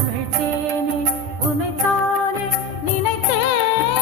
தமிழ் தேனே உனைத்தானே நினைத்தேன்.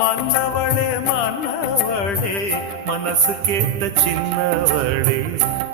மன்னவளே மன்னவளே மனசு கேட்ட சின்னவளே,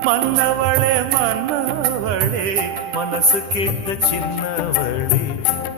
மன்னவளே மன்னவளே மனசு கேட்ட சின்னவளே,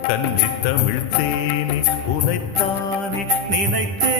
கன்னி தமிழ் தேனே உனைத்தானே நினைத்தே.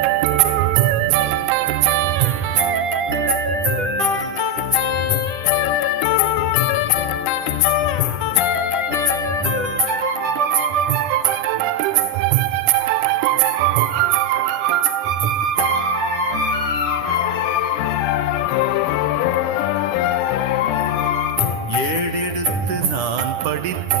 படித்த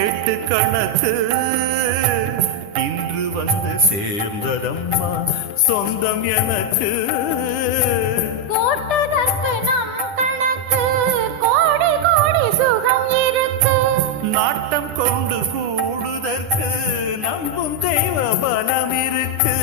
எட்டு கணக்கு இன்று வந்து சேர்ந்ததம்மா சொந்தம் எனக்கு. நாட்டம் கொண்டு கூடுதற்கு நம்பும் தெய்வ பலம் இருக்கு.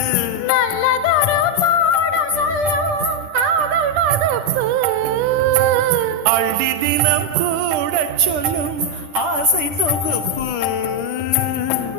அள்ளி தினம் கூட சொல்லும் ஆசை தொகுப்பு.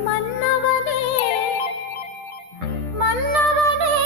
மன்னவனே மன்னவனே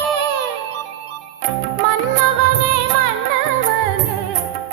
மன்னவனே மன்னவனே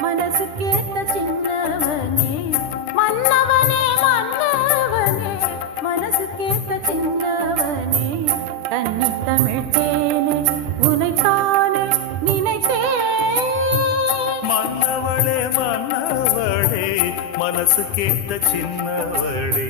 மனசு கேட்ட சின்னவனே, மன்னவனே மன்னவனே மனசு கேட்ட சின்னவனே, கன்னி தமிழ் தேனே உனைத்தானே நினைத்தேன். மன்னவளே மன்னவளே மனசு கேட்ட சின்னவளே,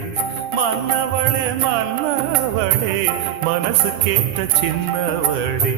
மன்னவளே மன்னவளே மனசு கேட்ட சின்னவளே,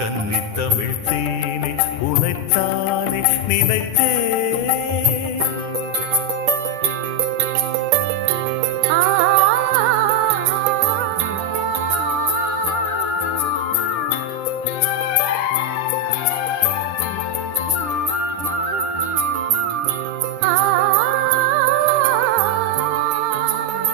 கன்னி தமிழ் தேனே உனைத்தானே நினைத்தே.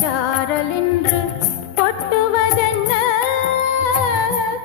சாரலின்று கொட்டுவதென்ன,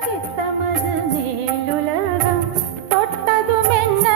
சித்தமது மேலுலகம் தொட்டதும் என்ன.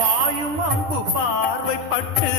பாயும் அம்பு பார்வைப்பட்டு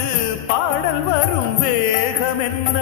பாடல் வரும் வேகம் என்ன.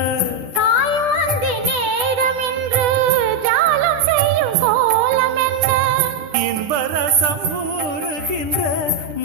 தாயும் அந்தி நேரம் என்று ஜாலம் செய்யும் கோலம் என்ன. இன்பரசம் ஊறுகின்ற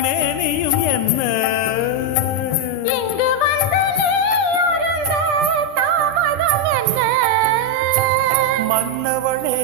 மேனியும் என்ன. மன்னவளே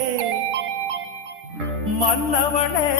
மன்னவளே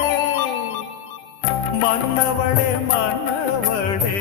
மன்னவளே மன்னவளே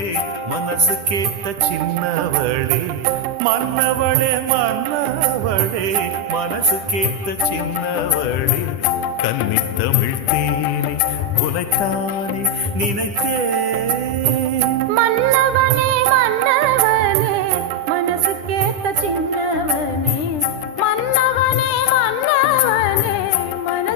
மனசு கேட்ட சின்னவளே, மன்னவளே மன்னவளே மனசு கேட்ட சின்னவளே, கன்னி தமிழ் தேனே உனைத்தானே நினைத்தே.